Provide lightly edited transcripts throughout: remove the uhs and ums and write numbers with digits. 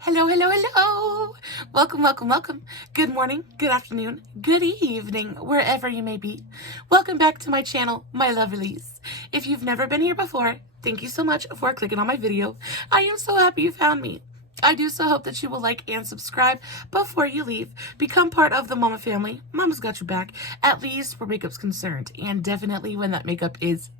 Hello, hello, hello. Welcome, welcome, welcome. Good morning, good afternoon, good evening, wherever you may be. Welcome back to my channel, my lovelies. If you've never been here before, thank you so much for clicking on my video. I am so happy you found me. I do so hope that you will like and subscribe before you leave. Become part of the Mama family. Mama's got your back, at least where makeup's concerned, and definitely when that makeup is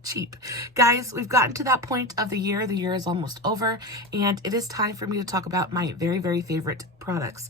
cheap. Guys, we've gotten to that point of the year. The year is almost over, and it is time for me to talk about my very, very favorite products.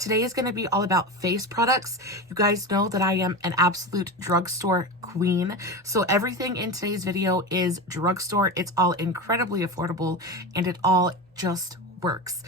Today is going to be all about face products. You guys know that I am an absolute drugstore queen, so everything in today's video is drugstore. It's all incredibly affordable, and it all just works.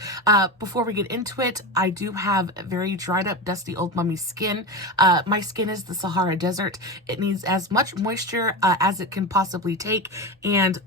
Before we get into it, I do have very dried up, dusty old mummy skin. My skin is the Sahara Desert. It needs as much moisture as it can possibly take, and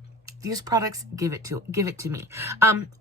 these products give it to me.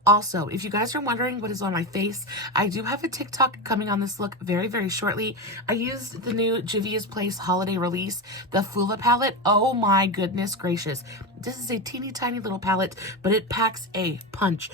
Also, if you guys are wondering what is on my face, I do have a TikTok coming on this look very, very shortly. I used the new Juvia's Place holiday release, the Fula palette. Oh my goodness gracious. This is a teeny tiny little palette, but it packs a punch.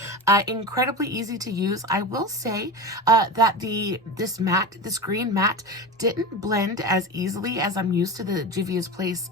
Incredibly easy to use. I will say that this green matte didn't blend as easily as I'm used to the Juvia's Place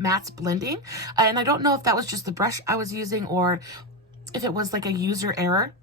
mattes blending, and I don't know if that was just the brush I was using or if it was like a user error.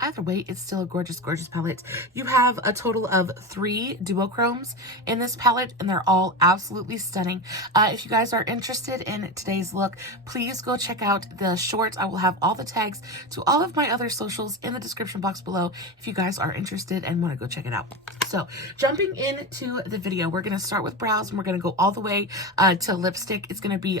Either way, it's still a gorgeous, gorgeous palette. You have a total of 3 duochromes in this palette, and they're all absolutely stunning. If you guys are interested in today's look, please go check out the shorts. I will have all the tags to all of my other socials in the description box below if you guys are interested and want to go check it out. So, jumping into the video, we're going to start with brows, and we're going to go all the way to lipstick. It's going to be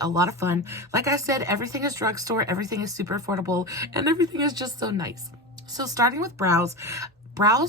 a lot of fun. Like I said, everything is drugstore, everything is super affordable, and everything is just so nice. So starting with brows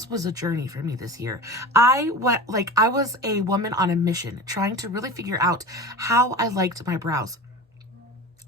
was a journey for me this year. I was a woman on a mission trying to really figure out how I liked my brows.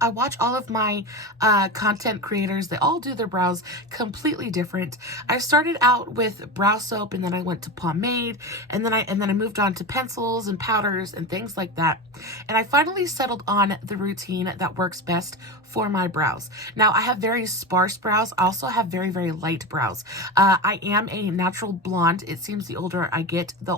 I watch all of my content creators. They all do their brows completely different. I started out with brow soap, and then I went to pomade, and then I moved on to pencils and powders and things like that. And I finally settled on the routine that works best for my brows. Now, I have very sparse brows. I also have very, very light brows. I am a natural blonde. It seems the older I get, the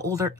older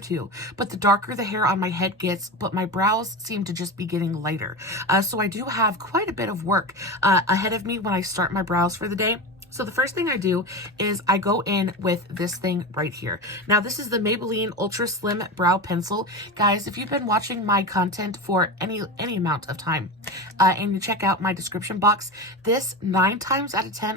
too, but the darker the hair on my head gets, but my brows seem to just be getting lighter. So I do have quite a bit of work ahead of me when I start my brows for the day. So the first thing I do is I go in with this thing right here. Now, this is the Maybelline Ultra Slim Brow Pencil. Guys, if you've been watching my content for any amount of time, and you check out my description box, this 9 times out of 10,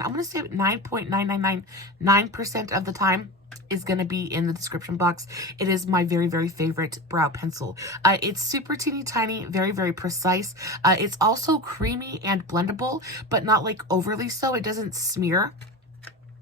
I'm going to say 9.9999% of the time, is going to be in the description box. It is my very, very favorite brow pencil. It's super teeny tiny, very, very precise. It's also creamy and blendable, but not like overly so. It doesn't smear.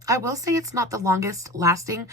I will say it's not the longest lasting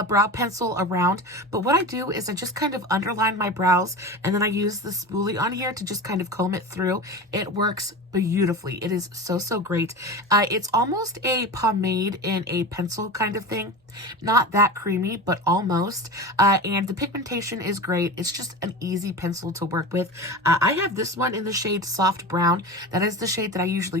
brow pencil around, but what I do is I just kind of underline my brows, and then I use the spoolie on here to just kind of comb it through. It works beautifully. It is so, so great. It's almost a pomade in a pencil kind of thing. Not that creamy, but almost. And the pigmentation is great. It's just an easy pencil to work with. I have this one in the shade Soft Brown. That is the shade that I usually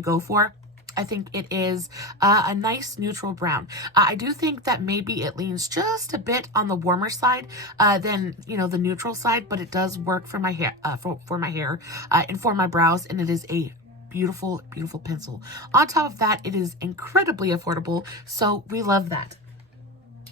go for. I think it is a nice neutral brown. I do think that maybe it leans just a bit on the warmer side than, you know, the neutral side, but it does work for my hair, for my hair and for my brows, and it is a beautiful, beautiful pencil. On top of that, it is incredibly affordable, so we love that.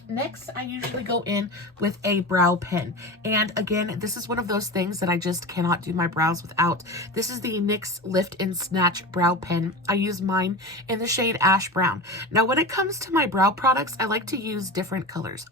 Next, I usually go in with a brow pen. And again, this is one of those things that I just cannot do my brows without. This is the NYX Lift and Snatch brow pen. I use mine in the shade Ash Brown. Now, when it comes to my brow products, I like to use different colors.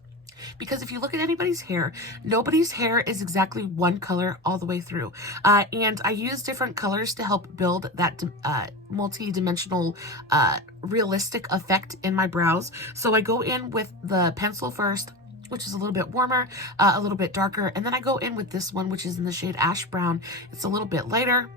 Because if you look at anybody's hair, nobody's hair is exactly one color all the way through. And I use different colors to help build that multi-dimensional realistic effect in my brows. So I go in with the pencil first, which is a little bit warmer, a little bit darker. And then I go in with this one, which is in the shade Ash Brown. It's a little bit lighter.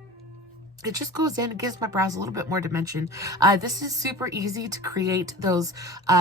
It just goes in and gives my brows a little bit more dimension. This is super easy to create those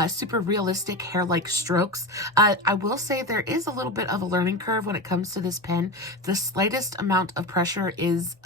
super realistic hair-like strokes. I will say there is a little bit of a learning curve when it comes to this pen. The slightest amount of pressure is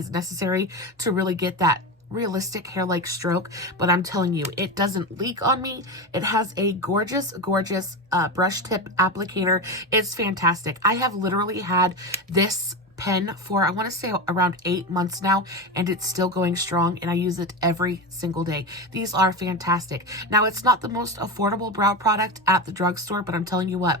necessary to really get that realistic hair-like stroke, but I'm telling you, it doesn't leak on me. It has a gorgeous, gorgeous brush tip applicator. It's fantastic. I have literally had this pen for, I want to say, around 8 months now, and it's still going strong, and I use it every single day. These are fantastic. Now, it's not the most affordable brow product at the drugstore, but I'm telling you what,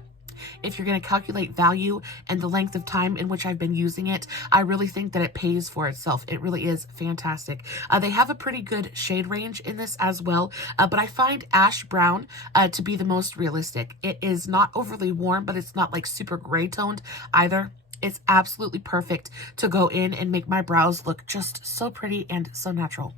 if you're going to calculate value and the length of time in which I've been using it, I really think that it pays for itself. It really is fantastic. They have a pretty good shade range in this as well, but I find ash brown to be the most realistic. It is not overly warm, but it's not like super gray toned either. It's absolutely perfect to go in and make my brows look just so pretty and so natural.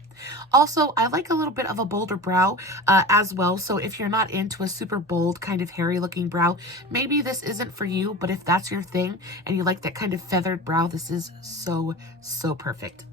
Also, I like a little bit of a bolder brow as well. So if you're not into a super bold kind of hairy looking brow, maybe this isn't for you. But if that's your thing and you like that kind of feathered brow, this is so, so perfect.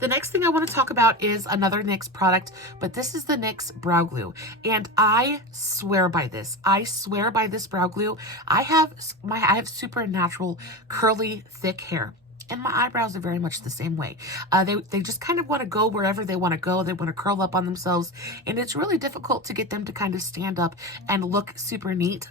The next thing I want to talk about is another NYX product, but this is the NYX Brow Glue, and I swear by this. I swear by this brow glue. I have super natural, curly, thick hair, and my eyebrows are very much the same way. They just kind of want to go wherever they want to go. They want to curl up on themselves, and it's really difficult to get them to kind of stand up and look super neat.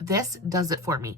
This does it for me.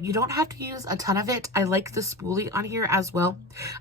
You don't have to use a ton of it. I like the spoolie on here as well.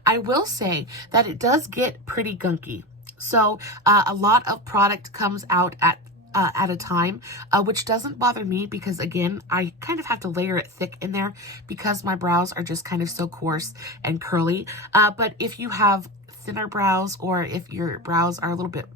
I will say that it does get pretty gunky. So a lot of product comes out at a time, which doesn't bother me because, again, I kind of have to layer it thick in there because my brows are just kind of so coarse and curly. But if you have thinner brows, or if your brows are a little bit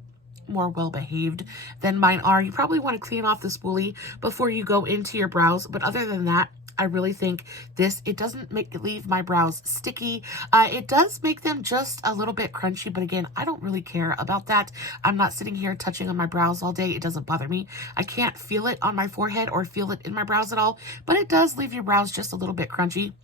more well behaved than mine are, you probably want to clean off the spoolie before you go into your brows. But other than that, I really think it doesn't leave my brows sticky. It does make them just a little bit crunchy, but again, I don't really care about that. I'm not sitting here touching on my brows all day. It doesn't bother me. I can't feel it on my forehead or feel it in my brows at all, but it does leave your brows just a little bit crunchy.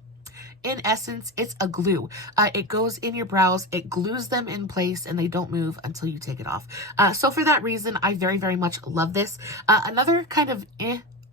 In essence, it's a glue. It goes in your brows, it glues them in place, and they don't move until you take it off. So for that reason, I very, very much love this. Another kind of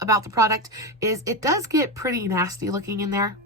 about the product is it does get pretty nasty looking in there.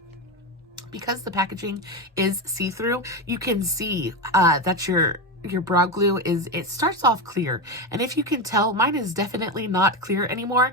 Because the packaging is see-through, you can see that your brow glue it starts off clear, and if you can tell, mine is definitely not clear anymore.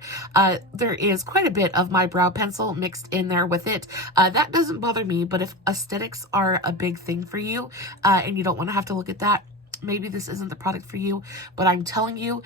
There is quite a bit of my brow pencil mixed in there with it. That doesn't bother me, but if aesthetics are a big thing for you and you don't want to have to look at that, maybe this isn't the product for you. But I'm telling you,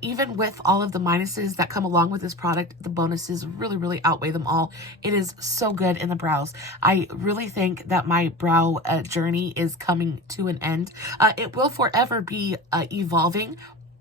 even with all of the minuses that come along with this product, the bonuses really, really outweigh them all. It is so good in the brows. I really think that my brow journey is coming to an end. It will forever be evolving,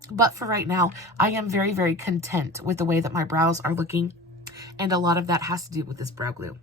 but for right now, I am very, very content with the way that my brows are looking, and a lot of that has to do with this brow glue.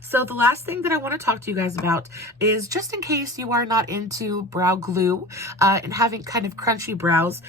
So the last thing that I want to talk to you guys about is, just in case you are not into brow glue and having kind of crunchy brows,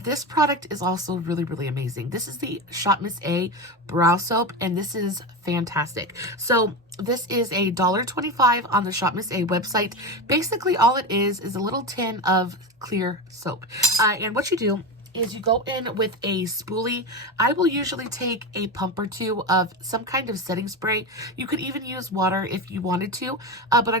this product is also really, really amazing. This is the ShopMissA brow soap, and this is fantastic. So this is a $1.25 on the ShopMissA website. Basically, all it is a little tin of clear soap. And what you do is you go in with a spoolie. I will usually take a pump or two of some kind of setting spray. You could even use water if you wanted to, but I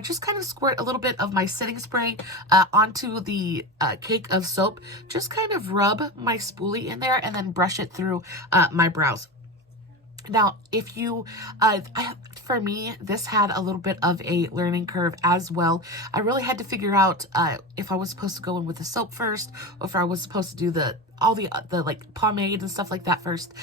just kind of squirt a little bit of my setting spray onto the cake of soap. Just kind of rub my spoolie in there and then brush it through my brows. Now, if you, for me, this had a little bit of a learning curve as well. I really had to figure out if I was supposed to go in with the soap first, or if I was supposed to do all the like pomade and stuff like that first.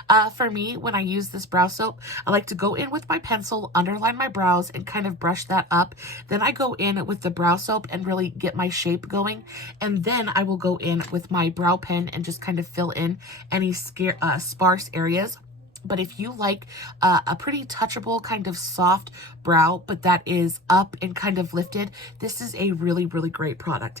For me, when I use this brow soap, I like to go in with my pencil, underline my brows, and kind of brush that up. Then I go in with the brow soap and really get my shape going. And then I will go in with my brow pen and just kind of fill in any sparse areas. But if you like a pretty touchable kind of soft brow, but that is up and kind of lifted, this is a really, really great product.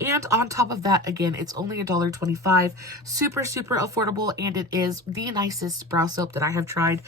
And on top of that, again, it's only $1.25, super, super affordable, and it is the nicest brow soap that I have tried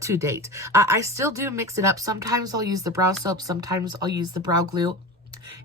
to date. I still do mix it up. Sometimes I'll use the brow soap, sometimes I'll use the brow glue.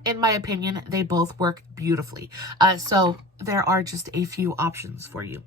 In my opinion, they both work beautifully. So there are just a few options for you.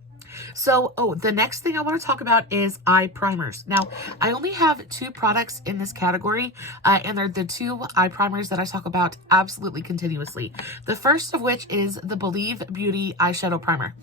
So, the next thing I want to talk about is eye primers. Now, I only have 2 products in this category, and they're the 2 eye primers that I talk about absolutely continuously. The first of which is the Believe Beauty Eyeshadow Primer.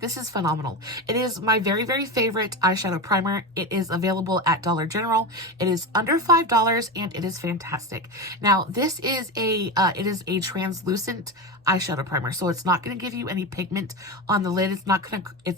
This is phenomenal. It is my very, very favorite eyeshadow primer. It is available at Dollar General. It is under $5 and it is fantastic. Now, this is it is a translucent eyeshadow primer, so it's not going to give you any pigment on the lid. It's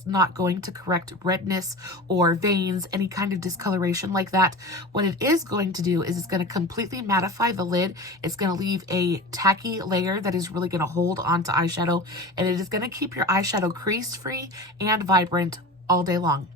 not going to correct redness or veins, any kind of discoloration like that. What it is going to do is it's going to completely mattify the lid. It's going to leave a tacky layer that is really going to hold onto eyeshadow, and it is going to keep your eyeshadow crease free and vibrant all day long.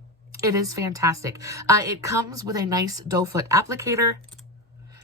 It is fantastic. It comes with a nice doe foot applicator,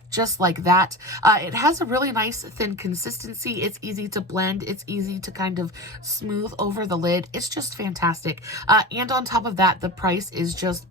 just like that. It has a really nice thin consistency. It's easy to blend. It's easy to kind of smooth over the lid. It's just fantastic. And on top of that, the price is just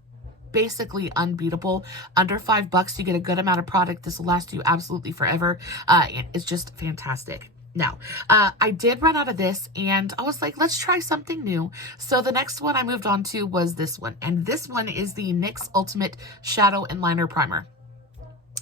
basically unbeatable. Under $5, you get a good amount of product. This will last you absolutely forever. And it's just fantastic. Now, I did run out of this and I was like, let's try something new. So the next one I moved on to was this one. And this one is the NYX Ultimate Shadow and Liner Primer.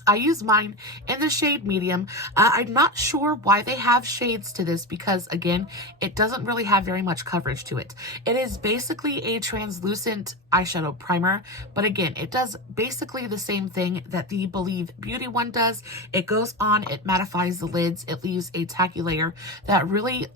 I use mine in the shade medium. I'm not sure why they have shades to this because, again, it doesn't really have very much coverage to it. It is basically a translucent eyeshadow primer, but again, it does basically the same thing that the Believe Beauty one does. It goes on, it mattifies the lids, it leaves a tacky layer that really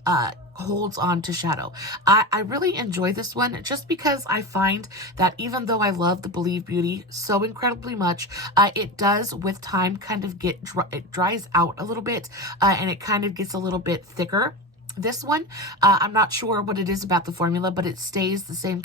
holds on to shadow. I really enjoy this one just because I find that even though I love the Believe Beauty so incredibly much, it does with time kind of it dries out a little bit and it kind of gets a little bit thicker. This one, I'm not sure what it is about the formula, but it stays the same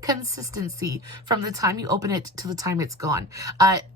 consistency from the time you open it to the time it's gone.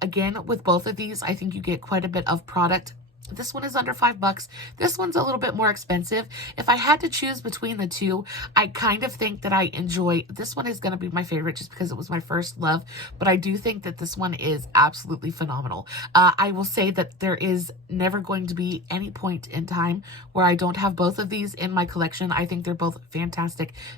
Again, with both of these, I think you get quite a bit of product. This one is under $5. This one's a little bit more expensive. If I had to choose between the two, I kind of think that I enjoy, this one is going to be my favorite just because it was my first love, but I do think that this one is absolutely phenomenal. I will say that there is never going to be any point in time where I don't have both of these in my collection. I think they're both fantastic,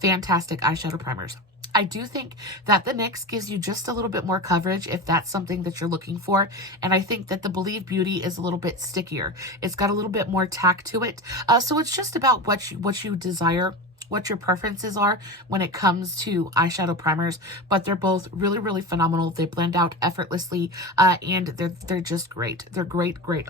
fantastic eyeshadow primers. I do think that the NYX gives you just a little bit more coverage if that's something that you're looking for. And I think that the Believe Beauty is a little bit stickier. It's got a little bit more tack to it. So it's just about what you desire, what your preferences are when it comes to eyeshadow primers. But they're both really, really phenomenal. They blend out effortlessly and they're just great. They're great, great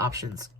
options.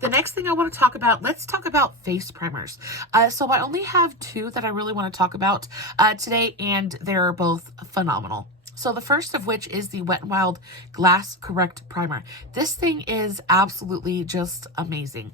The next thing I want to talk about, let's talk about face primers. So I only have 2 that I really want to talk about today, and they're both phenomenal. So the first of which is the Wet n Wild Glass Correct Primer. This thing is absolutely just amazing.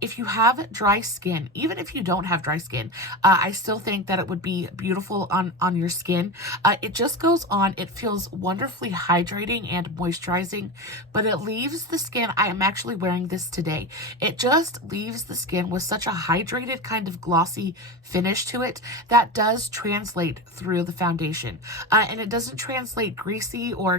If you have dry skin, even if you don't have dry skin, I still think that it would be beautiful on your skin. It just goes on. It feels wonderfully hydrating and moisturizing, but it leaves the skin, I am actually wearing this today. It just leaves the skin with such a hydrated kind of glossy finish to it that does translate through the foundation. And it doesn't translate greasy or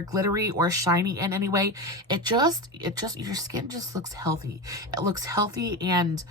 glittery or shiny in any way. It just your skin just looks healthy. It looks healthy and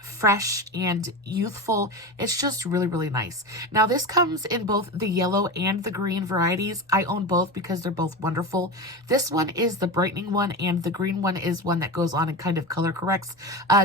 fresh and youthful. It's just really, really nice. Now this comes in both the yellow and the green varieties. I own both because they're both wonderful. This one is the brightening one, and the green one is one that goes on and kind of color corrects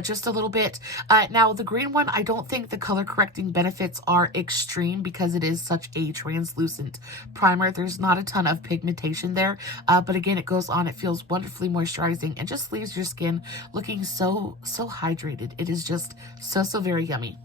just a little bit. Now the green one, I don't think the color correcting benefits are extreme because it is such a translucent primer. There's not a ton of pigmentation there, but again, it goes on, it feels wonderfully moisturizing and just leaves your skin looking so hydrated. It is just so very yummy.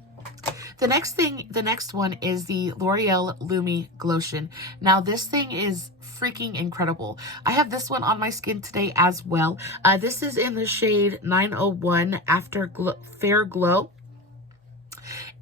The next one is the L'Oreal Lumi glowtion. Now this thing is freaking incredible. I have this one on my skin today as well. This is in the shade 901 Fair Glow.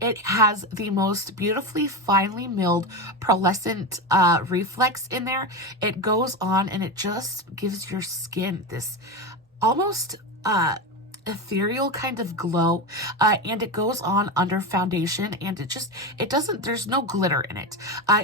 It has the most beautifully finely milled pearlescent reflex in there. It goes on and it just gives your skin this almost ethereal kind of glow, and it goes on under foundation, and there's no glitter in it.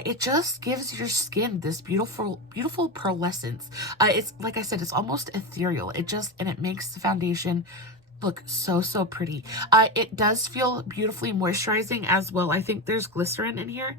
It just gives your skin this beautiful pearlescence. It's like I said, it's almost ethereal. It makes the foundation look so, so pretty. It does feel beautifully moisturizing as well. I think there's glycerin in here.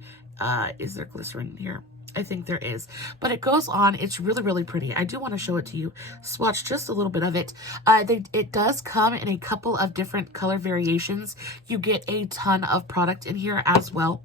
Is there glycerin in here? I think there is, but it goes on. It's really, really pretty. I do want to show it to you. Swatch just a little bit of it. It does come in a couple of different color variations. You get a ton of product in here as well.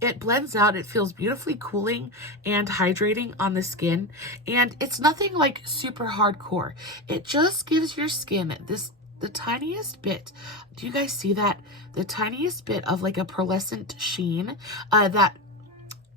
It blends out. It feels beautifully cooling and hydrating on the skin, and it's nothing like super hardcore. It just gives your skin the tiniest bit. Do you guys see that? The tiniest bit of like a pearlescent sheen that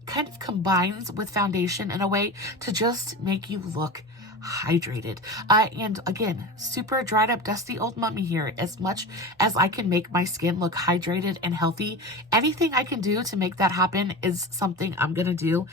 kind of combines with foundation in a way to just make you look hydrated. And again, super dried up, dusty old mummy here. As much as I can make my skin look hydrated and healthy, anything I can do to make that happen is something I'm gonna do.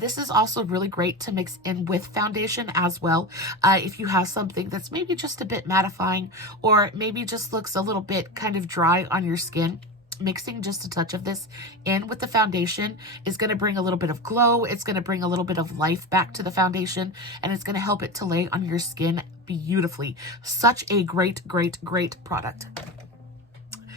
This is also really great to mix in with foundation as well. If you have something that's maybe just a bit mattifying, or maybe just looks a little bit kind of dry on your skin, mixing just a touch of this in with the foundation is going to bring a little bit of glow. It's going to bring a little bit of life back to the foundation, and it's going to help it to lay on your skin beautifully. Such a great, great, great product.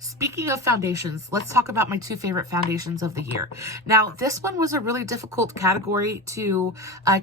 Speaking of foundations, let's talk about my two favorite foundations of the year. Now, this one was a really difficult category to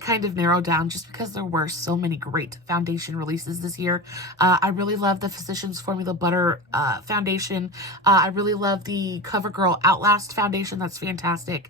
kind of narrow down just because there were so many great foundation releases this year. I really love the Physicians Formula Butter foundation. I really love the CoverGirl Outlast foundation. That's fantastic.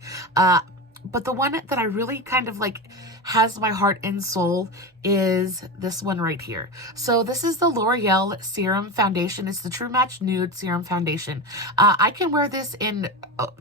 But the one that I really kind of like has my heart and soul is this one right here. So this is the L'Oreal Serum Foundation. It's the True Match Nude Serum Foundation. I can wear this in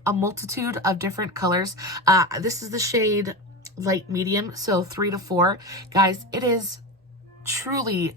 a multitude of different colors. This is the shade light medium, so 3 to 4. Guys, it is truly...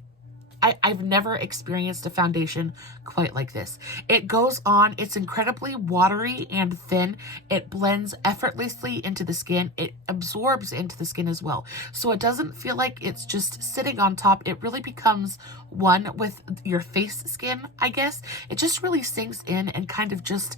I've never experienced a foundation quite like this. It goes on, it's incredibly watery and thin. It blends effortlessly into the skin. It absorbs into the skin as well. So it doesn't feel like it's just sitting on top. It really becomes one with your face skin, I guess. It just really sinks in and kind of just,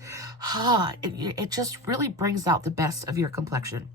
it just really brings out the best of your complexion.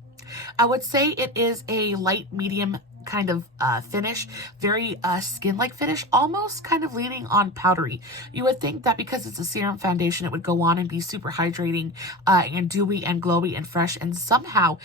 I would say it is a light medium kind of finish, very skin-like finish, almost kind of leaning on powdery. You would think that because it's a serum foundation, it would go on and be super hydrating and dewy and glowy and fresh, and somehow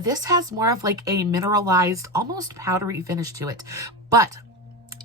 this has more of like a mineralized, almost powdery finish to it. But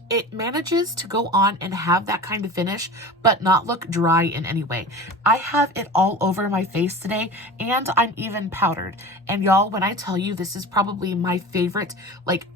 it manages to go on and have that kind of finish, but not look dry in any way. I have it all over my face today, and I'm even powdered. And y'all, when I tell you this is probably my favorite, like,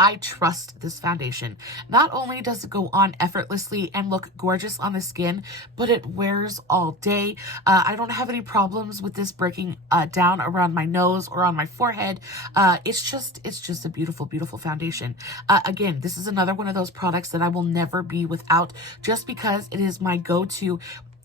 I trust this foundation. Not only does it go on effortlessly and look gorgeous on the skin, but it wears all day. I don't have any problems with this breaking down around my nose or on my forehead. It's just a beautiful, beautiful foundation. Again, this is another one of those products that I will never be without, just because it is my go-to.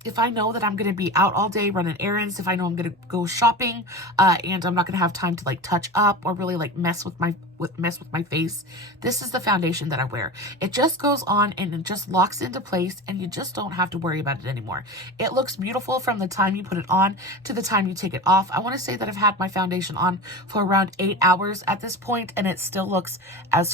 If I know that I'm going to be out all day running errands, if I know I'm going to go shopping, and I'm not going to have time to like touch up or really like mess with my face, this is the foundation that I wear. It just goes on and it just locks into place, and you just don't have to worry about it anymore. It looks beautiful from the time you put it on to the time you take it off. I want to say that I've had my foundation on for around 8 hours at this point, and it still looks as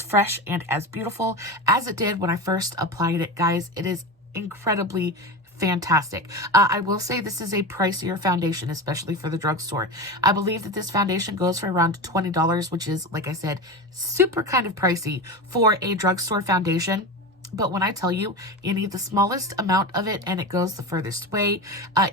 fresh and as beautiful as it did when I first applied it. Guys, it is incredibly fantastic. I will say this is a pricier foundation, especially for the drugstore. I believe that this foundation goes for around $20, which is, like I said, super kind of pricey for a drugstore foundation. But when I tell you, you need the smallest amount of it and it goes the furthest way, I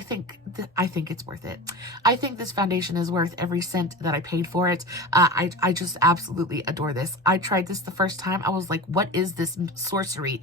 think it's worth it. I think this foundation is worth every cent that I paid for it. I just absolutely adore this. I tried this the first time. I was like, what is this sorcery?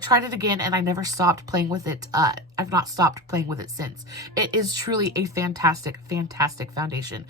Tried it again and I never stopped playing with it. I've not stopped playing with it since. It is truly a fantastic, fantastic foundation.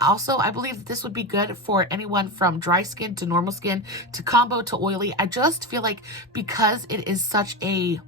Also, I believe that this would be good for anyone from dry skin to normal skin to combo to oily. I just feel like because it is such a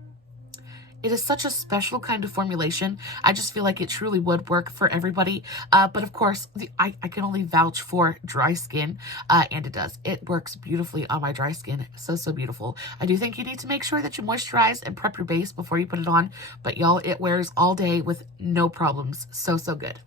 special kind of formulation, I just feel like it truly would work for everybody. But of course, I can only vouch for dry skin, and it does. It works beautifully on my dry skin. So, so beautiful. I do think you need to make sure that you moisturize and prep your base before you put it on. But y'all, it wears all day with no problems. So, so good.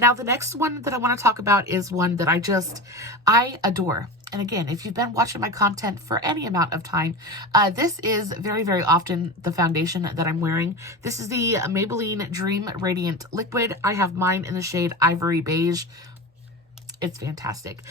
Now, the next one that I want to talk about is one that I adore. and again, if you've been watching my content for any amount of time, this is very, very often the foundation that I'm wearing. This is the Maybelline Dream Radiant Liquid. I have mine in the shade Ivory Beige. It's fantastic.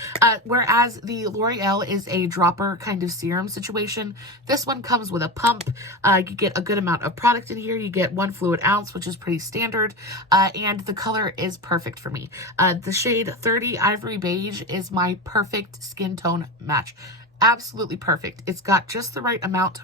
Whereas the L'Oreal is a dropper kind of serum situation, this one comes with a pump. You get a good amount of product in here. You get 1 fluid ounce, which is pretty standard, and the color is perfect for me. The shade 30 Ivory Beige is my perfect skin tone match. Absolutely perfect. It's got just the right amount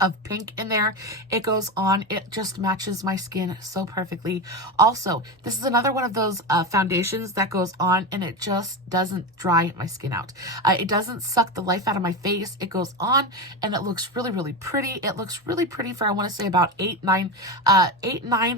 of pink in there. It goes on, it just matches my skin so perfectly. Also, this is another one of those foundations that goes on and it just doesn't dry my skin out. It doesn't suck the life out of my face. It goes on and it looks really, really pretty. It looks really pretty for, I want to say, about 8-9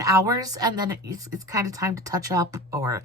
hours, and then it's kind of time to touch up or,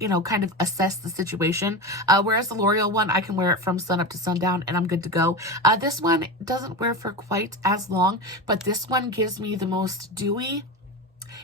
you know, kind of assess the situation. Whereas the L'Oreal one, I can wear it from sun up to sundown and I'm good to go. This one doesn't wear for quite as long, but this one gives me the most dewy.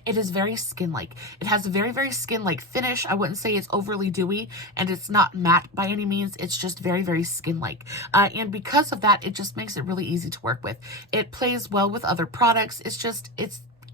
It is very skin-like. It has a very, very skin-like finish. I wouldn't say it's overly dewy, and it's not matte by any means. It's just very, very skin-like. And because of that, it just makes it really easy to work with. It plays well with other products.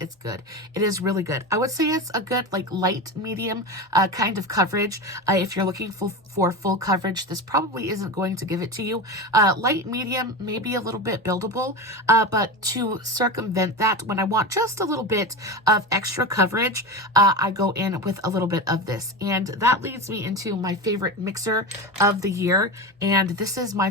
It's good. It is really good. I would say it's a good, like, light medium kind of coverage. If you're looking for full coverage, this probably isn't going to give it to you. Light medium, maybe a little bit buildable, but to circumvent that, when I want just a little bit of extra coverage, I go in with a little bit of this. And that leads me into my favorite mixer of the year. And this is my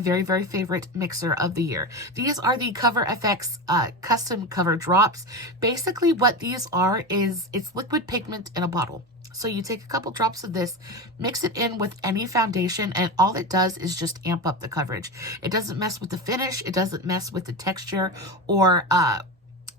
very, very favorite mixer of the year. These are the Cover FX custom cover drops. Basically, what these are is it's liquid pigment in a bottle. So you take a couple drops of this, mix it in with any foundation, and all it does is just amp up the coverage. It doesn't mess with the finish. It doesn't mess with the texture, or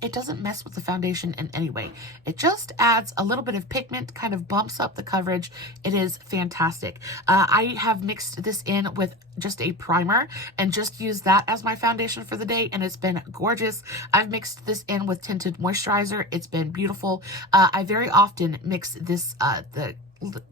it doesn't mess with the foundation in any way. It just adds a little bit of pigment, kind of bumps up the coverage. It is fantastic. I have mixed this in with just a primer and just used that as my foundation for the day, and it's been gorgeous. I've mixed this in with tinted moisturizer. It's been beautiful. I very often mix this, the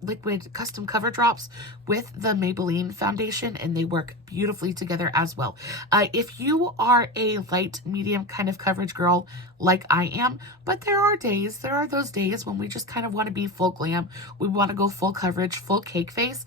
liquid custom cover drops with the Maybelline foundation, and they work beautifully together as well. If you are a light medium kind of coverage girl like I am, but there are those days when we just kind of want to be full glam, we want to go full coverage, full cake face,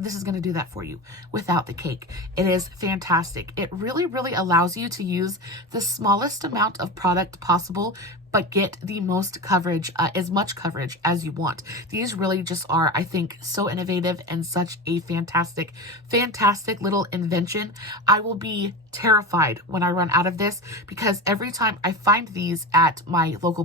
this is going to do that for you without the cake. It is fantastic. It really, really allows you to use the smallest amount of product possible, but get the most coverage, as much coverage as you want. These really just are, I think, so innovative and such a fantastic, fantastic little invention. I will be terrified when I run out of this, because every time I find these at my local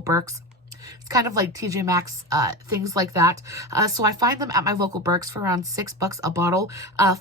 Burke's, it's kind of like TJ Maxx, things like that. So I find them at my local Burke's for around $6 a bottle.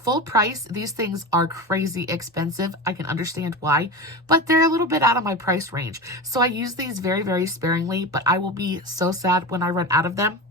Full price, these things are crazy expensive. I can understand why, but they're a little bit out of my price range. So I use these very, very sparingly, but I will be so sad when I run out of them.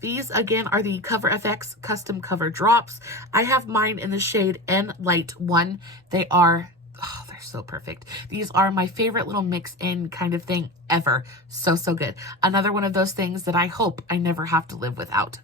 These, again, are the Cover FX Custom Cover Drops. I have mine in the shade N Light 1. They are... oh, they're so perfect. These are my favorite little mix-in kind of thing ever. So, so good. Another one of those things that I hope I never have to live without.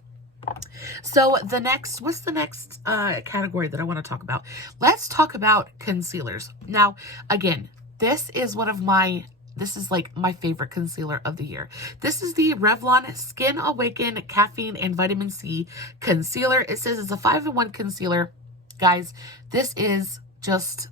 So the next, what's the next category that I want to talk about? Let's talk about concealers. Now, again, this is like my favorite concealer of the year. This is the Revlon Skin Awaken Caffeine and Vitamin C Concealer. It says it's a 5-in-1 concealer. Guys, this is just...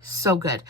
so good.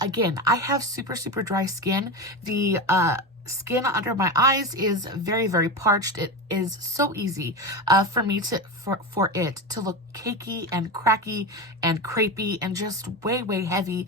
Again, I have super, super dry skin. The skin under my eyes is very, very parched. It is so easy for me to for it to look cakey and cracky and crepey and just way, way heavy.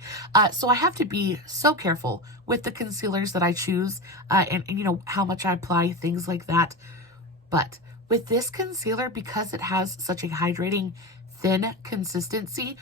So I have to be so careful with the concealers that I choose, and you know, how much I apply, things like that. But with this concealer, because it has such a hydrating, thin consistency,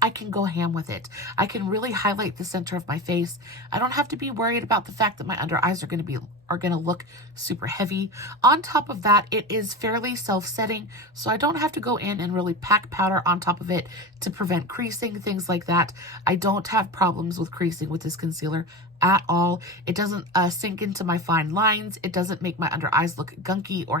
I can go ham with it. I can really highlight the center of my face. I don't have to be worried about the fact that my under eyes are going to look super heavy. On top of that, it is fairly self-setting, so I don't have to go in and really pack powder on top of it to prevent creasing, things like that. I don't have problems with creasing with this concealer at all. It doesn't sink into my fine lines. It doesn't make my under eyes look gunky or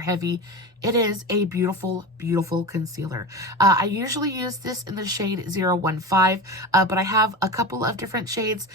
heavy. It is a beautiful, beautiful concealer. I usually use this in the shade 015, but I have a couple of different shades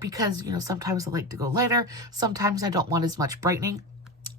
because, you know, sometimes I like to go lighter. Sometimes I don't want as much brightening.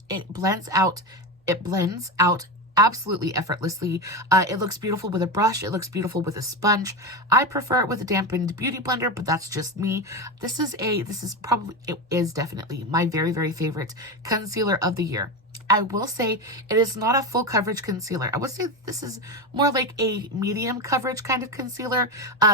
It blends out. It blends out absolutely effortlessly. It looks beautiful with a brush. It looks beautiful with a sponge. I prefer it with a dampened beauty blender, but that's just me. It is definitely my very, very favorite concealer of the year. I will say it is not a full coverage concealer. I would say this is more like a medium coverage kind of concealer,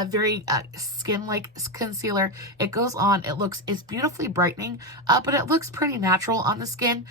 very skin-like concealer. It goes on, it's beautifully brightening, but it looks pretty natural on the skin.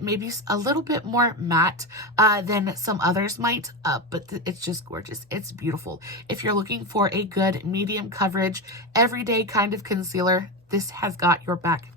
Maybe a little bit more matte than some others might, but it's just gorgeous. It's beautiful. If you're looking for a good medium coverage, everyday kind of concealer, this has got your back.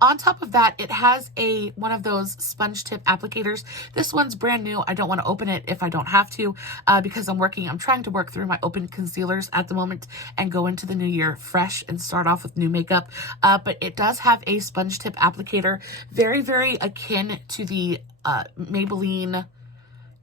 On top of that, it has one of those sponge tip applicators. This one's brand new. I don't want to open it if I don't have to because I'm trying to work through my open concealers at the moment and go into the new year fresh and start off with new makeup. But it does have a sponge tip applicator, very, very akin to the Maybelline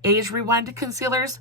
Age Rewind concealers.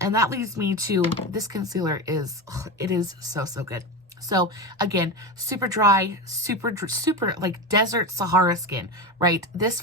And that leads me to this concealer it is so, so good. So again, super dry, super like desert Sahara skin, right? This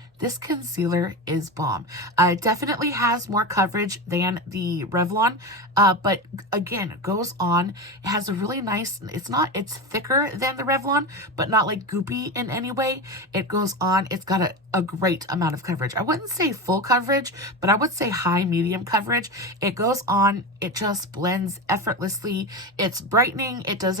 this concealer is bomb. It definitely has more coverage than the Revlon, but again, it goes on. It has a really nice, it's thicker than the Revlon, but not like goopy in any way. It goes on. It's got a great amount of coverage. I wouldn't say full coverage, but I would say high medium coverage. It goes on. It just blends effortlessly. It's brightening. It does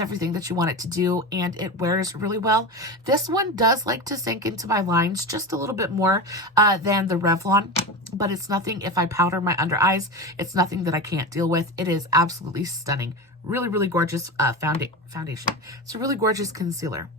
everything that you want it to do, and it wears really well. This one does like to sink into my lines just a little bit more than the Revlon, but it's nothing. If I powder my under eyes, it's nothing that I can't deal with. It is absolutely stunning. Really, really gorgeous foundation. It's a really gorgeous concealer.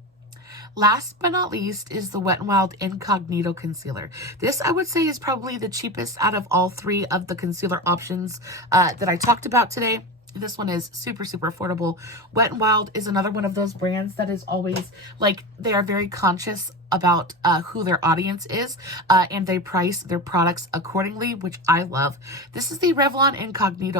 Last but not least is the Wet n Wild Incognito Concealer. This, I would say, is probably the cheapest out of all three of the concealer options that I talked about today. This one is super, super affordable. Wet n Wild is another one of those brands that is always, like, they are very conscious about who their audience is, and they price their products accordingly, which I love. This is the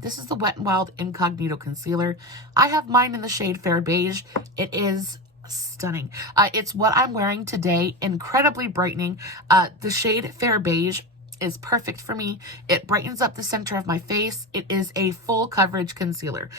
This is the Wet n Wild Incognito Concealer. I have mine in the shade Fair Beige. It is stunning. It's what I'm wearing today. Incredibly brightening. The shade Fair Beige is perfect for me. It brightens up the center of my face. It is a full coverage concealer.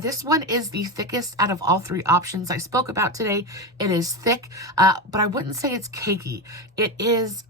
This one is the thickest out of all three options I spoke about today. It is thick, but I wouldn't say it's cakey. It is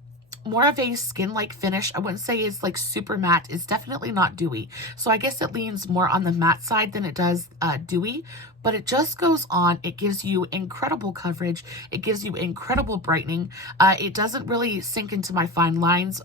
more of a skin-like finish. I wouldn't say it's like super matte. It's definitely not dewy. So I guess it leans more on the matte side than it does dewy, but it just goes on. It gives you incredible coverage. It gives you incredible brightening. It doesn't really sink into my fine lines.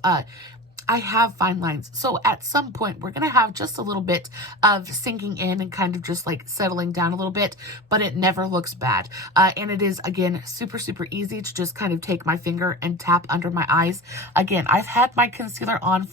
I have fine lines. So at some point, we're going to have just a little bit of sinking in and kind of just like settling down a little bit, but it never looks bad. And it is, again, super, super easy to just kind of take my finger and tap under my eyes. Again, I've had my concealer on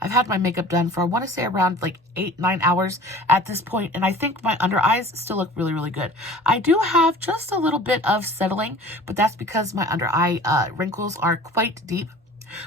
I've had my makeup done for, I want to say around like 8-9 hours at this point, and I think my under eyes still look really, really good. I do have just a little bit of settling, but that's because my under eye wrinkles are quite deep.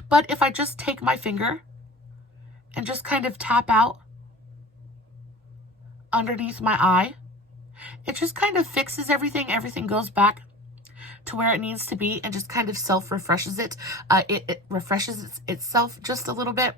But if I just take my finger and just kind of tap out underneath my eye, it just kind of fixes everything. Everything goes back to where it needs to be and just kind of self-refreshes it. It refreshes itself just a little bit.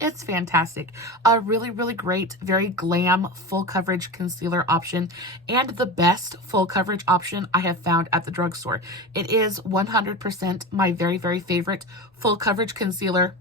It's fantastic. A really, really great, very glam full coverage concealer option, and the best full coverage option I have found at the drugstore. It is 100% my very, very favorite full coverage concealer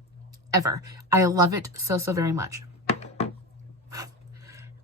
ever. I love it so, so very much.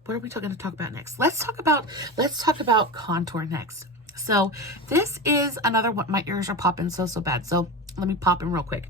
What are we going to talk about next? Let's talk about contour next. So this is another one. My ears are popping so, so bad. So let me pop them real quick.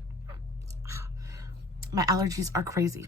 My allergies are crazy.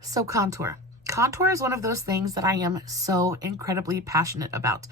So contour. contour is one of those things that I am so incredibly passionate about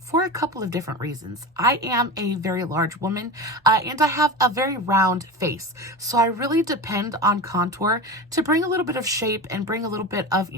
for a couple of different reasons. I am a very large woman and I have a very round face. So I really depend on contour to bring a little bit of shape and bring a little bit of,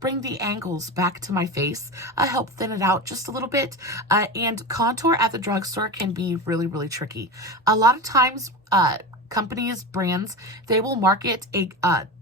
bring the angles back to my face, help thin it out just a little bit. And contour at the drugstore can be really, really tricky. A lot of times, companies, brands, they will market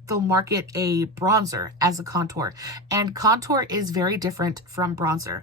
they'll market a bronzer as a contour, and contour is very different from bronzer.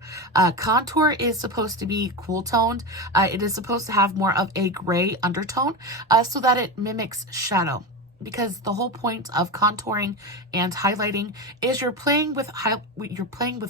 Contour is supposed to be cool toned. It is supposed to have more of a gray undertone so that it mimics shadow. Because the whole point of contouring and highlighting is you're playing with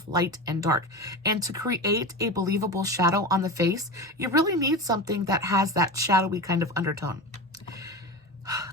light and dark, and to create a believable shadow on the face, you really need something that has that shadowy kind of undertone.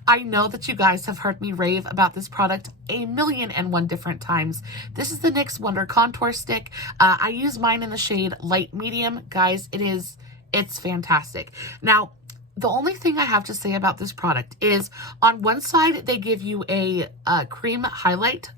I know that you guys have heard me rave about this product a million and one different times. This is the NYX Wonder Contour Stick. I use mine in the shade light medium. Guys, it's fantastic. Now, the only thing I have to say about this product is on one side, they give you a cream highlight,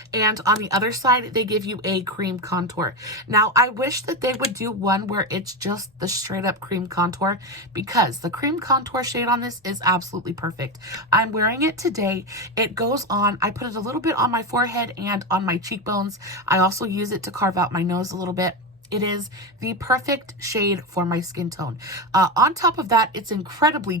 and on the other side, they give you a cream contour. Now, I wish that they would do one where it's just the straight up cream contour, because the cream contour shade on this is absolutely perfect. I'm wearing it today. It goes on. I put it a little bit on my forehead and on my cheekbones. I also use it to carve out my nose a little bit. It is the perfect shade for my skin tone. On top of that, it's incredibly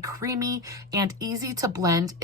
creamy and easy to blend.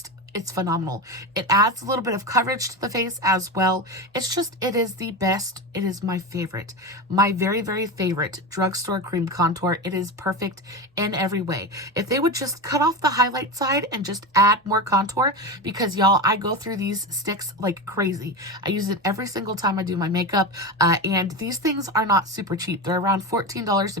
It's phenomenal. It adds a little bit of coverage to the face as well. It is the best. It is my favorite. My very, very favorite drugstore cream contour. It is perfect in every way. If they would just cut off the highlight side and just add more contour, because y'all, I go through these sticks like crazy. I use it every single time I do my makeup, and these things are not super cheap. They're around $14 a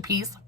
piece.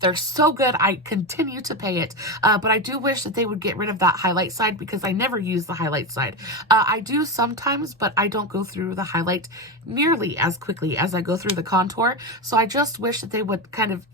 They're so good. I continue to pay it. But I do wish that they would get rid of that highlight side, because I never use the highlight side. I do sometimes, but I don't go through the highlight nearly as quickly as I go through the contour. So I just wish that they would kind of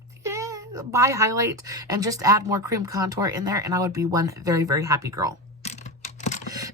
buy highlight and just add more cream contour in there, and I would be one very, very happy girl.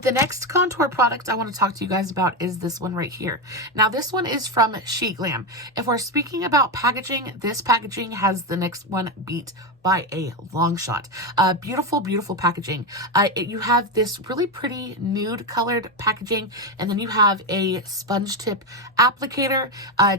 The next contour product I want to talk to you guys about is this one right here. Now, this one is from SheGlam. If we're speaking about packaging, this packaging has the next one beat by a long shot. Beautiful, beautiful packaging. You have this really pretty nude colored packaging, and then you have a sponge tip applicator.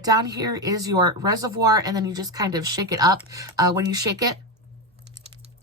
Down here is your reservoir, and then you just kind of shake it up. When you shake it,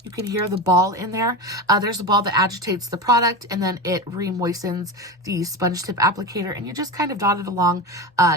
you can hear the ball in there. There's a ball that agitates the product, and then it re-moistens the sponge tip applicator, and you just kind of dot it along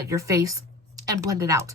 your face and blend it out.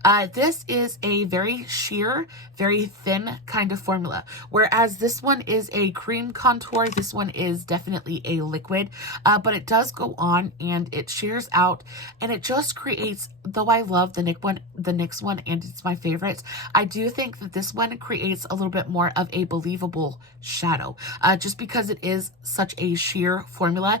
This is a very sheer, very thin kind of formula, whereas this one is a cream contour. This one is definitely a liquid, but it does go on and it shears out, and it just creates, though I love the NYX one, and it's my favorite, I do think that this one creates a little bit more of a believable shadow. Just because it is such a sheer formula,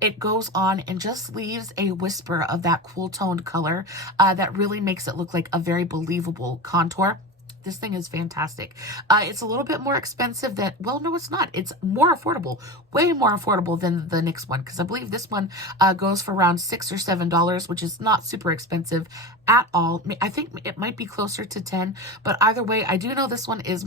it goes on and just leaves a whisper of that cool toned color that really makes it look like a very believable contour. This thing is fantastic. It's a little bit more expensive than, well, no, it's not. It's more affordable, way more affordable than the NYX one, because I believe this one goes for around $6 or $7, which is not super expensive at all. I think it might be closer to 10, but either way, I do know this one is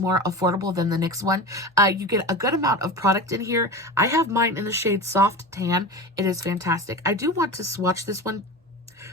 more affordable than the NYX one. You get a good amount of product in here. I have mine in the shade Soft Tan. It is fantastic. I do want to swatch this one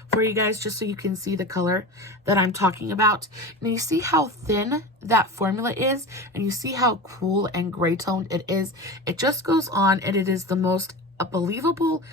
for you guys just so you can see the color that I'm talking about. And you see how thin that formula is, and you see how cool and gray toned it is. It just goes on, and it is the most believable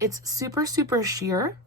it's super, super sheer,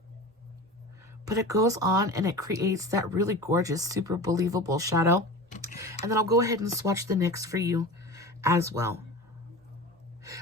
but it goes on and it creates that really gorgeous, super believable shadow. And then I'll go ahead and swatch the NYX for you as well.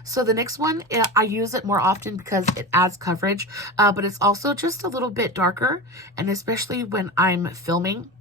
So the NYX one, I use it more often because it adds coverage, but it's also just a little bit darker, and especially when I'm filming,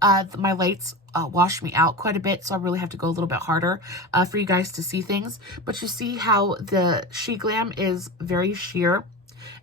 my lights wash me out quite a bit, so I really have to go a little bit harder for you guys to see things. But you see how the SheGlam is very sheer.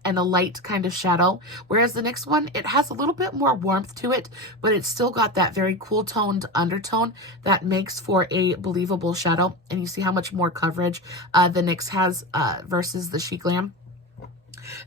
and a light kind of shadow. Whereas the next one, it has a little bit more warmth to it, but it's still got that very cool toned undertone that makes for a believable shadow. And you see how much more coverage the NYX has versus the She Glam.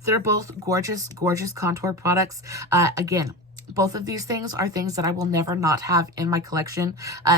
They're both gorgeous, gorgeous contour products. Again, both of these things are things that I will never not have in my collection.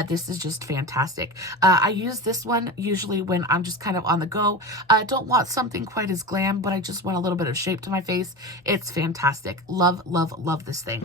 This is just fantastic. I use this one usually when I'm just kind of on the go. I don't want something quite as glam, but I just want a little bit of shape to my face. It's fantastic. Love, love, love this thing.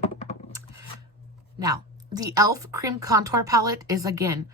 Now, the e.l.f. Cream Contour Palette is, again,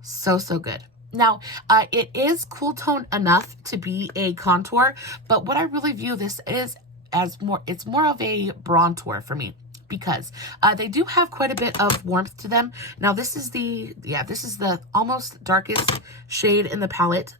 so, so good. Now, it is cool tone enough to be a contour, but what I really view this is as it's more of a bronzer for me, because they do have quite a bit of warmth to them. Now, this is the almost darkest shade in the palette,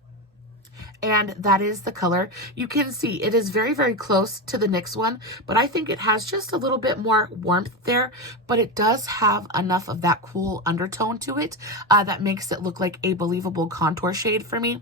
and that is the color. You can see it is very, very close to the NYX one, but I think it has just a little bit more warmth there, but it does have enough of that cool undertone to it that makes it look like a believable contour shade for me.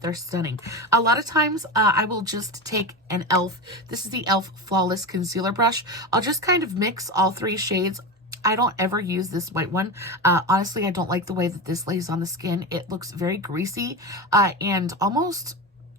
They're stunning. A lot of times I will just take an e.l.f. This is the e.l.f. Flawless Concealer Brush. I'll just kind of mix all three shades. I don't ever use this white one. Honestly, I don't like the way that this lays on the skin. It looks very greasy and almost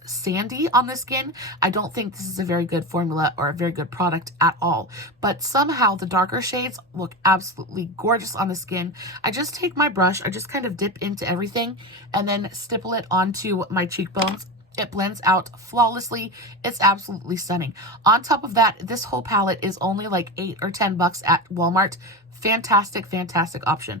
sandy on the skin. I don't think this is a very good formula or a very good product at all, but somehow the darker shades look absolutely gorgeous on the skin. I just take my brush, I just kind of dip into everything and then stipple it onto my cheekbones. It blends out flawlessly. It's absolutely stunning. On top of that, this whole palette is only like $8 or $10 at Walmart. Fantastic, fantastic option.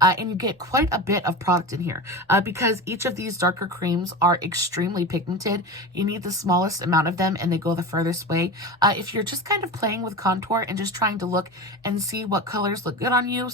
And you get quite a bit of product in here because each of these darker creams are extremely pigmented. You need the smallest amount of them and they go the furthest way. If you're just kind of playing with contour and just trying to look and see what colors look good on you,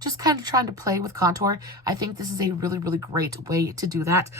just kind of trying to play with contour, I think this is a really, really great way to do that.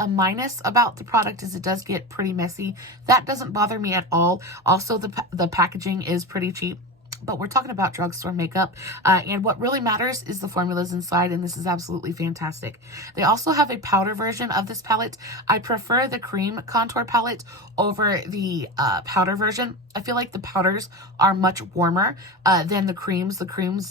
A minus about the product is it does get pretty messy. That doesn't bother me at all. Also, the packaging is pretty cheap. But we're talking about drugstore makeup, and what really matters is the formulas inside, and this is absolutely fantastic. They also have a powder version of this palette. I prefer the cream contour palette over the powder version. I feel like the powders are much warmer than the creams. The creams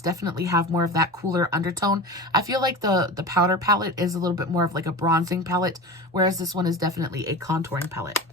definitely have more of that cooler undertone. I feel like the powder palette is a little bit more of like a bronzing palette, whereas this one is definitely a contouring palette.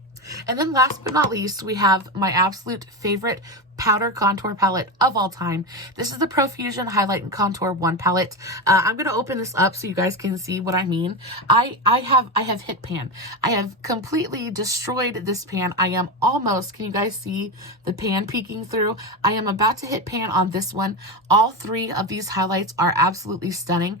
And then last but not least, we have my absolute favorite powder contour palette of all time. This is the Profusion Highlight and Contour 1 palette. I'm going to open this up so you guys can see what I mean. I have hit pan. I have completely destroyed this pan. I am almost, can you guys see the pan peeking through? I am about to hit pan on this one. All three of these highlights are absolutely stunning.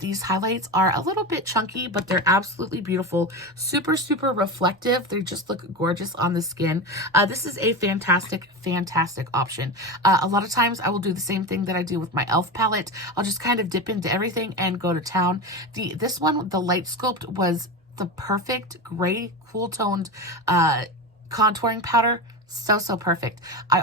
These highlights are a little bit chunky, but they're absolutely beautiful. Super, super reflective. They just look gorgeous on the skin. This is a fantastic, fantastic option. A lot of times I will do the same thing that I do with my e.l.f. palette. I'll just kind of dip into everything and go to town. This one, the Light Sculpt, was the perfect gray, cool toned contouring powder. So, so perfect. I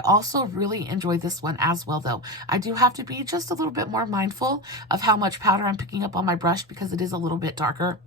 also really enjoy this one as well, though. I do have to be just a little bit more mindful of how much powder I'm picking up on my brush because it is a little bit darker.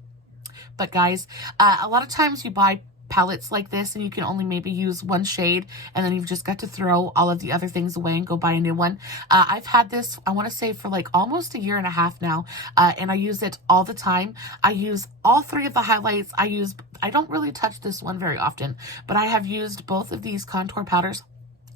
But guys, a lot of times you buy palettes like this and you can only maybe use one shade and then you've just got to throw all of the other things away and go buy a new one. I've had this, I want to say, for like almost 1.5 years now, and I use it all the time. I use all three of the highlights. I don't really touch this one very often, but I have used both of these contour powders,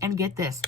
and get this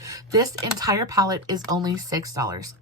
entire palette is only $6.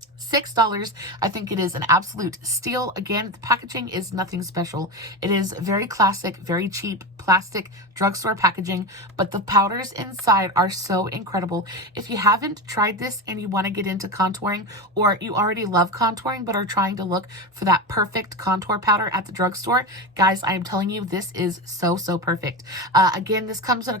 $6. I think it is an absolute steal. Again, the packaging is nothing special. It is very classic, very cheap plastic drugstore packaging, but the powders inside are so incredible. If you haven't tried this and you want to get into contouring, or you already love contouring but are trying to look for that perfect contour powder at the drugstore, guys, I am telling you, this is so, so perfect. Again, this comes in a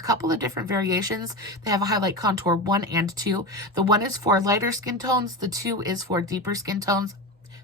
couple of different variations. They have a highlight contour 1 and 2. The 1 is for lighter skin tones. The 2 is for deeper skin tones.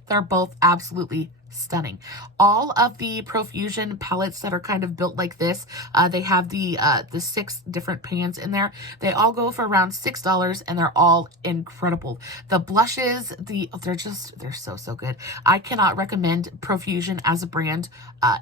They're both absolutely stunning. All of the Profusion palettes that are kind of built like this, they have the 6 different pans in there. They all go for around $6 and they're all incredible. The blushes, they're so good. I cannot recommend Profusion as a brand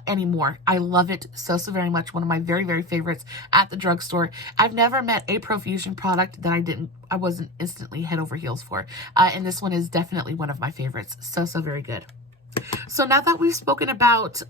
anymore. I love it so very much. One of my very favorites at the drugstore. I've never met a Profusion product that I wasn't instantly head over heels for. And this one is definitely one of my favorites. So very good. So now that we've spoken about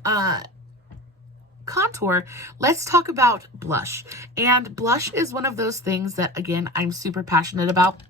contour, let's talk about blush. And blush is one of those things that, again, I'm super passionate about.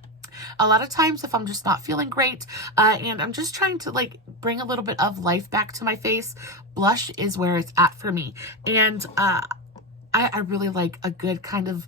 A lot of times if I'm just not feeling great and I'm just trying to like bring a little bit of life back to my face, blush is where it's at for me. And I really like a good kind of,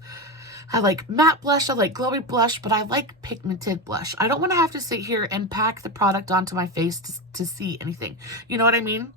I like matte blush, I like glowy blush, but I like pigmented blush. I don't want to have to sit here and pack the product onto my face to see anything. You know what I mean?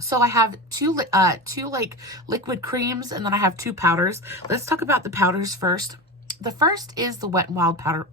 So I have two like liquid creams, and then I have 2 powders. Let's talk about the powders first. The first is the Wet n Wild powder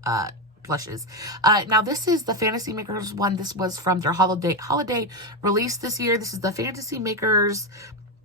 blushes. Now this is the Fantasy Makers one. This was from their holiday release this year. This is the Fantasy Makers.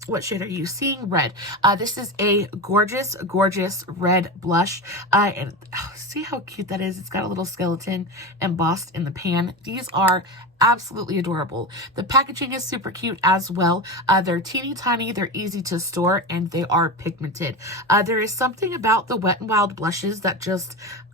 What shade are you seeing? Red. This is a gorgeous red blush. And see how cute that is? It's got a little skeleton embossed in the pan. These are absolutely adorable. The packaging is super cute as well. They're teeny tiny, they're easy to store, and they are pigmented. There is something about the Wet n Wild blushes that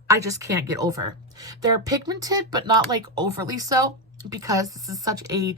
I just can't get over. They're pigmented, but not like overly so. Because this is such a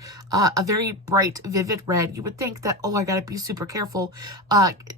very bright, vivid red, you would think that, oh, I gotta be super careful.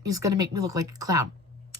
He's gonna make me look like a clown.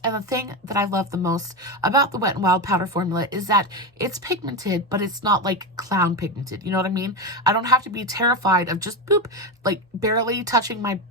And the thing that I love the most about the Wet n Wild powder formula is that it's pigmented, but it's not like clown pigmented. You know what I mean? I don't have to be terrified of just boop, like barely touching my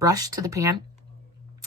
brush to the pan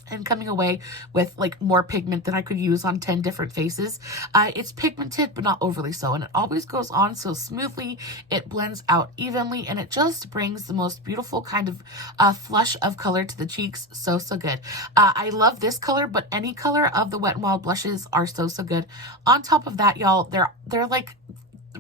and coming away with like more pigment than I could use on 10 different faces. It's pigmented, but not overly so. And it always goes on so smoothly. It blends out evenly, and it just brings the most beautiful kind of flush of color to the cheeks. So good. I love this color, but any color of the Wet n Wild blushes are so good. On top of that, y'all, they're like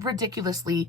ridiculously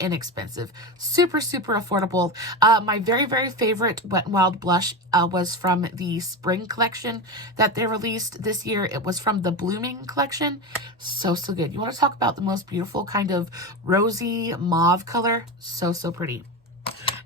inexpensive. Super affordable. My very favorite Wet n Wild blush was from the spring collection that they released this year. It was from the Blooming collection. So good. You want to talk about the most beautiful kind of rosy mauve color? So pretty.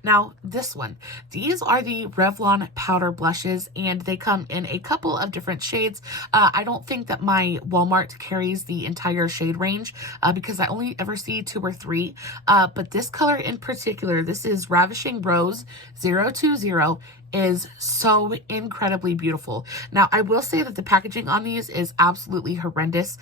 Now, this one. These are the Revlon powder blushes, and they come in a couple of different shades. I don't think that my Walmart carries the entire shade range because I only ever see 2 or 3. But this color in particular, this is Ravishing Rose 020, is so incredibly beautiful. Now, I will say that the packaging on these is absolutely horrendous.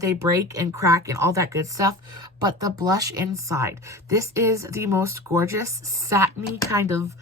They break and crack and all that good stuff. But the blush inside, this is the most gorgeous satiny kind of,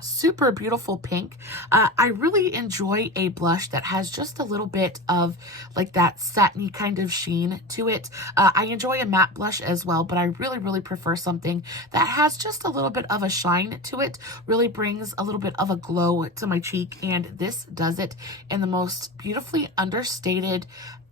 super beautiful pink. I really enjoy a blush that has just a little bit of like that satiny kind of sheen to it. I enjoy a matte blush as well, but I really prefer something that has just a little bit of a shine to it, really brings a little bit of a glow to my cheek, and this does it in the most beautifully understated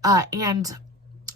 and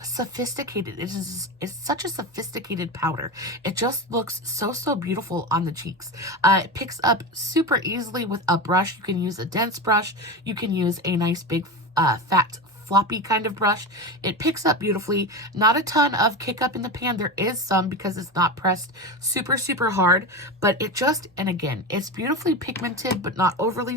sophisticated. It's such a sophisticated powder. It just looks so beautiful on the cheeks. It picks up super easily with a brush. You can use a dense brush. You can use a nice big fat floppy kind of brush. It picks up beautifully. Not a ton of kick up in the pan. There is some because it's not pressed super hard, but it just, and again, it's beautifully pigmented, but not overly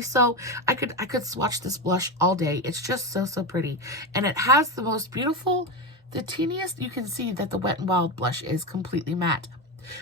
so. I could swatch this blush all day. It's just so pretty. And it has the most beautiful, the teeniest, you can see that the Wet n Wild blush is completely matte.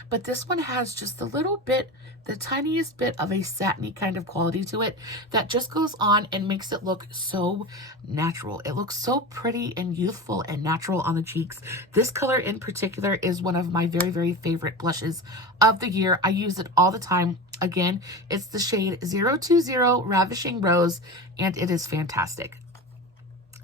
But this one has just a little bit, the tiniest bit of a satiny kind of quality to it that just goes on and makes it look so natural. It looks so pretty and youthful and natural on the cheeks. This color in particular is one of my very favorite blushes of the year. I use it all the time. Again, it's the shade 020 Ravishing Rose, and it is fantastic.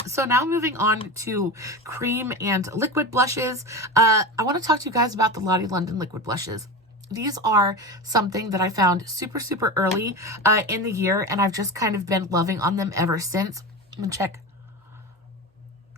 So now moving on to cream and liquid blushes. I want to talk to you guys about the Lottie London liquid blushes. These are something that I found super early in the year, and I've just kind of been loving on them ever since. I'm going to check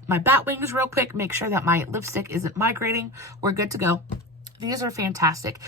my bat wings real quick, make sure that my lipstick isn't migrating. We're good to go. These are fantastic.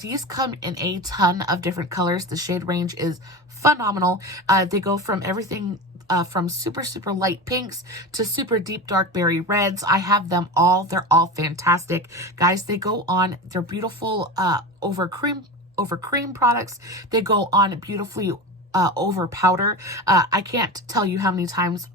These come in a ton of different colors. The shade range is phenomenal. They go from everything from super, super light pinks to super deep dark berry reds. I have them all. They're all fantastic. Guys, they go on, they're beautiful over cream products. They go on beautifully over powder. I can't tell you how many times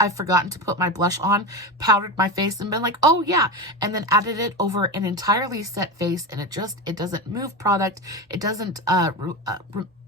I've forgotten to put my blush on, powdered my face, and been like, oh yeah, and then added it over an entirely set face, and it doesn't move product. It doesn't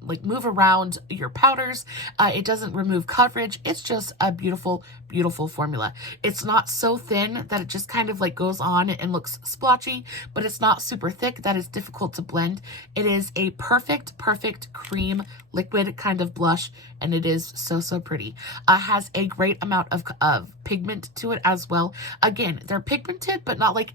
like move around your powders. It doesn't remove coverage. It's just a beautiful, beautiful formula. It's not so thin that it just kind of like goes on and looks splotchy, but it's not super thick that it's difficult to blend. It is a perfect, perfect cream liquid kind of blush, and it is so, so pretty. Has a great amount of pigment to it as well. Again, they're pigmented, but not like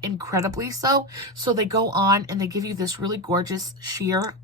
incredibly so. So they go on and they give you this really gorgeous sheer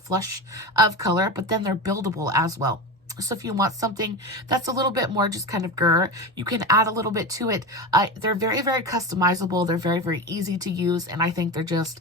flush of color, but then they're buildable as well. So if you want something that's a little bit more just kind of grr, you can add a little bit to it. They're very, very customizable. They're very, very easy to use. And I think they're just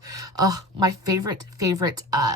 my favorite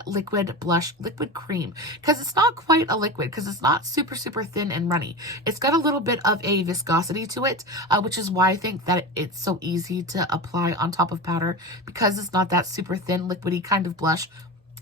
liquid blush, liquid cream. Because it's not quite a liquid, because it's not super, super thin and runny. It's got a little bit of a viscosity to it, which is why I think that it's so easy to apply on top of powder, because it's not that super thin, liquidy kind of blush.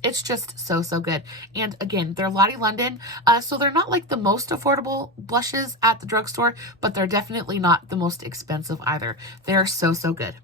It's just so, so good. And again, they're Lottie London, so they're not like the most affordable blushes at the drugstore, but they're definitely not the most expensive either. They're so, so good.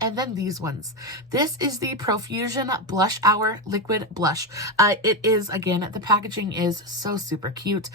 And then these ones. This is the Profusion Blush Hour Liquid Blush. It is, again, the packaging is so super cute.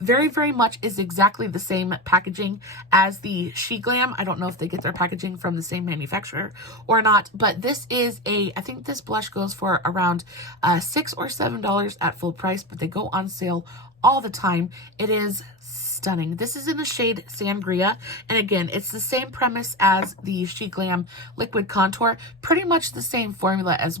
Very, very much is exactly the same packaging as the She Glam. I don't know if they get their packaging from the same manufacturer or not, but this is I think this blush goes for around $6 or $7 at full price, but they go on sale all the time. It is stunning. This is in the shade Sangria, and again, it's the same premise as the She Glam Liquid Contour. Pretty much the same formula as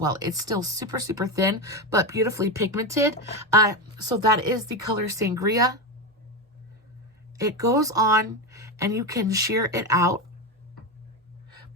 well. It's still super, super thin, but beautifully pigmented. So that is the color Sangria. It goes on, and you can sheer it out,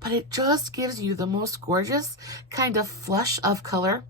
but it just gives you the most gorgeous kind of flush of color.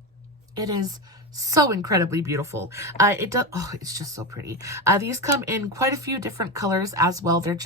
It is so incredibly beautiful. It's just so pretty. These come in quite a few different colors as well. They're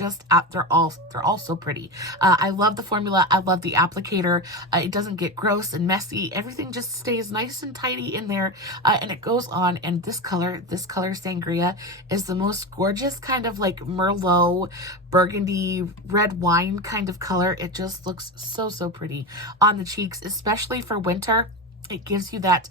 all so pretty. I love the formula. I love the applicator. It doesn't get gross and messy. Everything just stays nice and tidy in there. And it goes on, and this color Sangria is the most gorgeous kind of like Merlot, burgundy, red wine kind of color. It just looks so, so pretty on the cheeks, especially for winter. It gives you that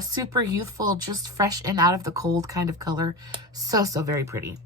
super youthful, just fresh and out of the cold kind of color. So, so very pretty.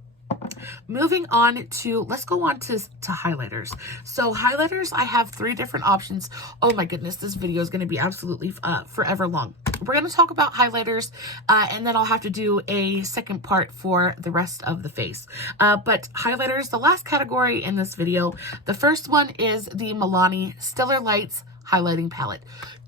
Moving on to, let's go on to highlighters. So highlighters, I have 3 different options. Oh my goodness, this video is going to be absolutely forever long. We're going to talk about highlighters, and then I'll have to do a second part for the rest of the face. But highlighters, the last category in this video, the first one is the Milani Stellar Lights Highlighting Palette.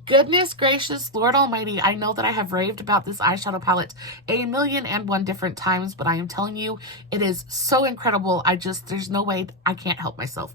Goodness gracious, Lord Almighty, I know that I have raved about this eyeshadow palette 1,000,001 different times, but I am telling you, it is so incredible. There's no way I can't help myself.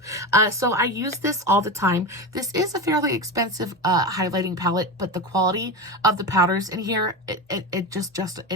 So I use this all the time. This is a fairly expensive highlighting palette, but the quality of the powders in here, it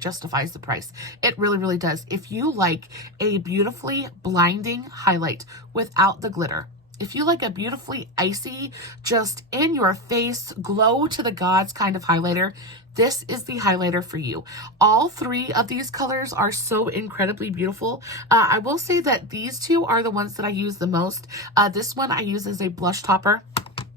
justifies the price. It really, really does. If you like a beautifully blinding highlight without the glitter, if you like a beautifully icy, just in your face, glow to the gods kind of highlighter, this is the highlighter for you. All 3 of these colors are so incredibly beautiful. I will say that these 2 are the ones that I use the most. This one I use as a blush topper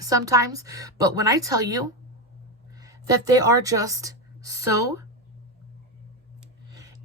sometimes, but when I tell you that they are just so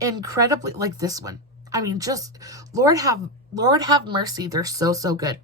incredibly, like this one, I mean, just Lord have mercy. They're so, so good.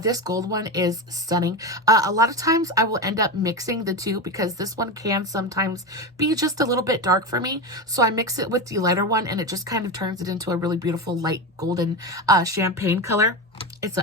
This gold one is stunning. A lot of times I will end up mixing the 2 because this one can sometimes be just a little bit dark for me. So I mix it with the lighter one, and it just kind of turns it into a really beautiful light golden champagne color. It's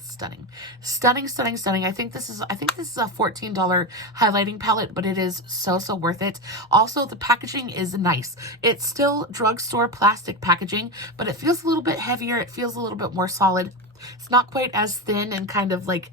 stunning. Stunning, stunning, stunning. I think this is a $14 highlighting palette, but it is so, so worth it. Also, the packaging is nice. It's still drugstore plastic packaging, but it feels a little bit heavier. It feels a little bit more solid. It's not quite as thin and kind of like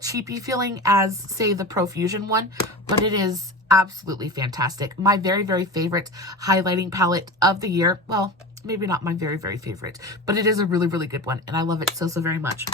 cheapy feeling as, say, the Profusion one, but it is absolutely fantastic. My very, very favorite highlighting palette of the year. Well, maybe not my very, very favorite, but it is a really, really good one, and I love it so, so very much.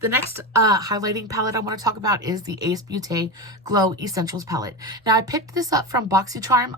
The next highlighting palette I want to talk about is the Ace Beauté Glow Essentials palette. Now, I picked this up from BoxyCharm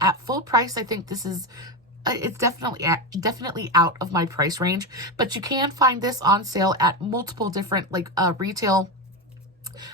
at full price. I think this is it's definitely out of my price range, but you can find this on sale at multiple different like retail,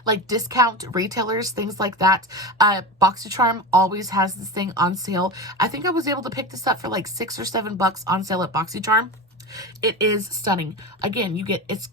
like discount retailers, things like that. BoxyCharm always has this thing on sale. I think I was able to pick this up for like $6 or $7 on sale at BoxyCharm. It is stunning. Again, you get, it's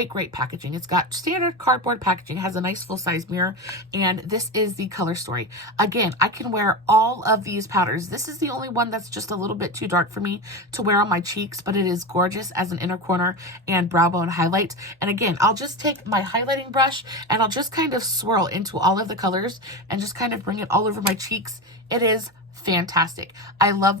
great packaging. It's got standard cardboard packaging, has a nice full-size mirror, and this is the color story. Again, I can wear all of these powders. This is the only one that's just a little bit too dark for me to wear on my cheeks, but it is gorgeous as an inner corner and brow bone highlight. And again, I'll just take my highlighting brush and I'll just kind of swirl into all of the colors and just kind of bring it all over my cheeks. It is fantastic. I love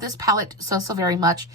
this palette so very much.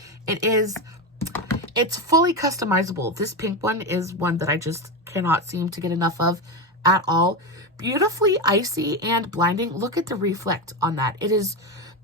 It's fully customizable. This pink one is one that I just cannot seem to get enough of at all. Beautifully icy and blinding. Look at the reflect on that. It is,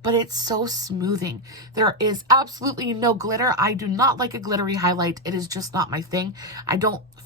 but it's so smoothing. There is absolutely no glitter. I do not like a glittery highlight. It is just not my thing.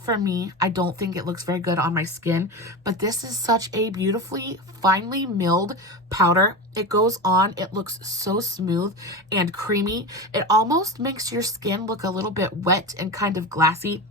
For me, I don't think it looks very good on my skin, but this is such a beautifully finely milled powder. It goes on, it looks so smooth and creamy. It almost makes your skin look a little bit wet and kind of glassy.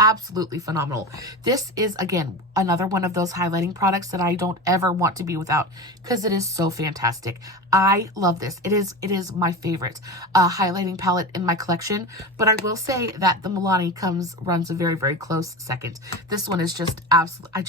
Absolutely phenomenal. This is, again, another one of those highlighting products that I don't ever want to be without because it is so fantastic. I love this. It is my favorite highlighting palette in my collection, but I will say that the Milani runs a very close second. This one is just absolutely,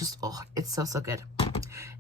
it's so good.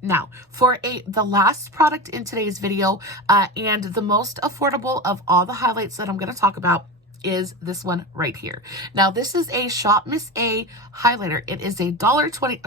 Now, for the last product in today's video, and the most affordable of all the highlights that I'm going to talk about, is this one right here. Now, this is a ShopMissA highlighter. It is $1.25,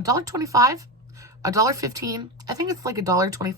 $1.15. I think it's like $1.25,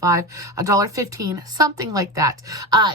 $1.15, something like that.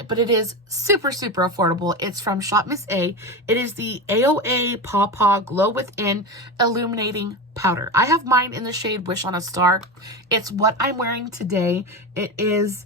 But it is super affordable. It's from ShopMissA. It is the AOA Paw Paw Glow Within Illuminating Powder. I have mine in the shade Wish on a Star. It's what I'm wearing today. It is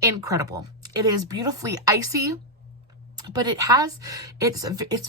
incredible. It is beautifully icy, but it's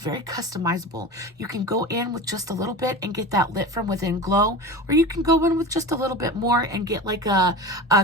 very customizable. You can go in with just a little bit and get that lit from within glow, or you can go in with just a little bit more and get like a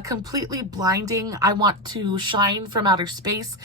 completely blinding, I want to shine from outer space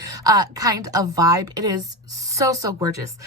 kind of vibe. It is so gorgeous.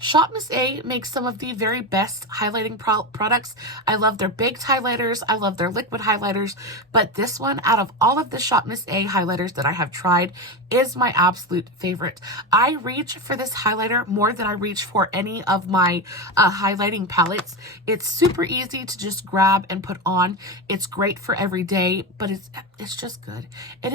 ShopMissA makes some of the very best highlighting products. I love their baked highlighters. I love their liquid highlighters. But this one, out of all of the ShopMissA highlighters that I have tried, is my absolute favorite. I reach for this highlighter more than I reach for any of my highlighting palettes. It's super easy to just grab and put on. It's great for every day, but it's just good. It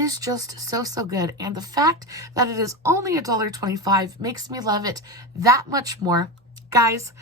is just so good. And the fact that it is only $1.25 makes me love it that much more. Guys,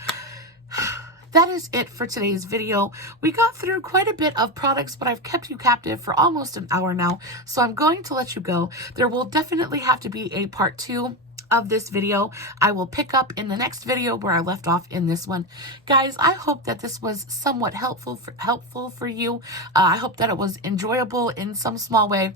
that is it for today's video. We got through quite a bit of products, but I've kept you captive for almost an hour now, so I'm going to let you go. There will definitely have to be a part 2 of this video. I will pick up in the next video where I left off in this one. Guys, I hope that this was somewhat helpful for you. I hope that it was enjoyable in some small way.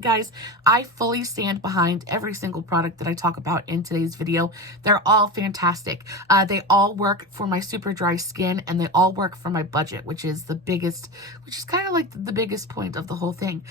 Guys, I fully stand behind every single product that I talk about in today's video. They're all fantastic. They all work for my super dry skin, and they all work for my budget, which is kind of like the biggest point of the whole thing.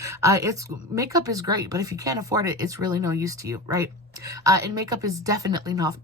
Makeup is great, but if you can't afford it, it's really no use to you, right? And makeup is definitely not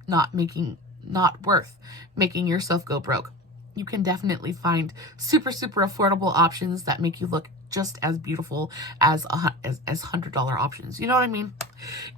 worth making yourself go broke. You can definitely find super affordable options that make you look just as beautiful as $100 options. You know what I mean?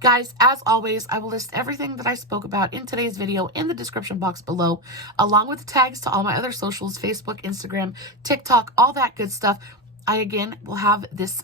Guys, as always, I will list everything that I spoke about in today's video in the description box below, along with the tags to all my other socials, Facebook, Instagram, TikTok, all that good stuff. I, again, will have this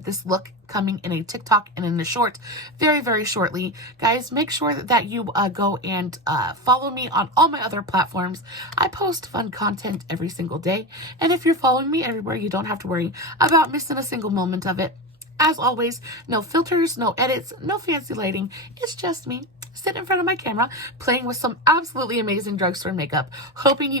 look coming in a TikTok and in a short very shortly. Guys, make sure that you go and follow me on all my other platforms. I post fun content every single day. And if you're following me everywhere, you don't have to worry about missing a single moment of it. As always, no filters, no edits, no fancy lighting. It's just me sitting in front of my camera, playing with some absolutely amazing drugstore makeup, hoping you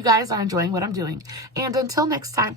guys are enjoying what I'm doing. And until next time,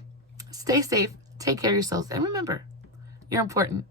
stay safe, take care of yourselves, and remember, you're important.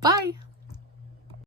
Bye.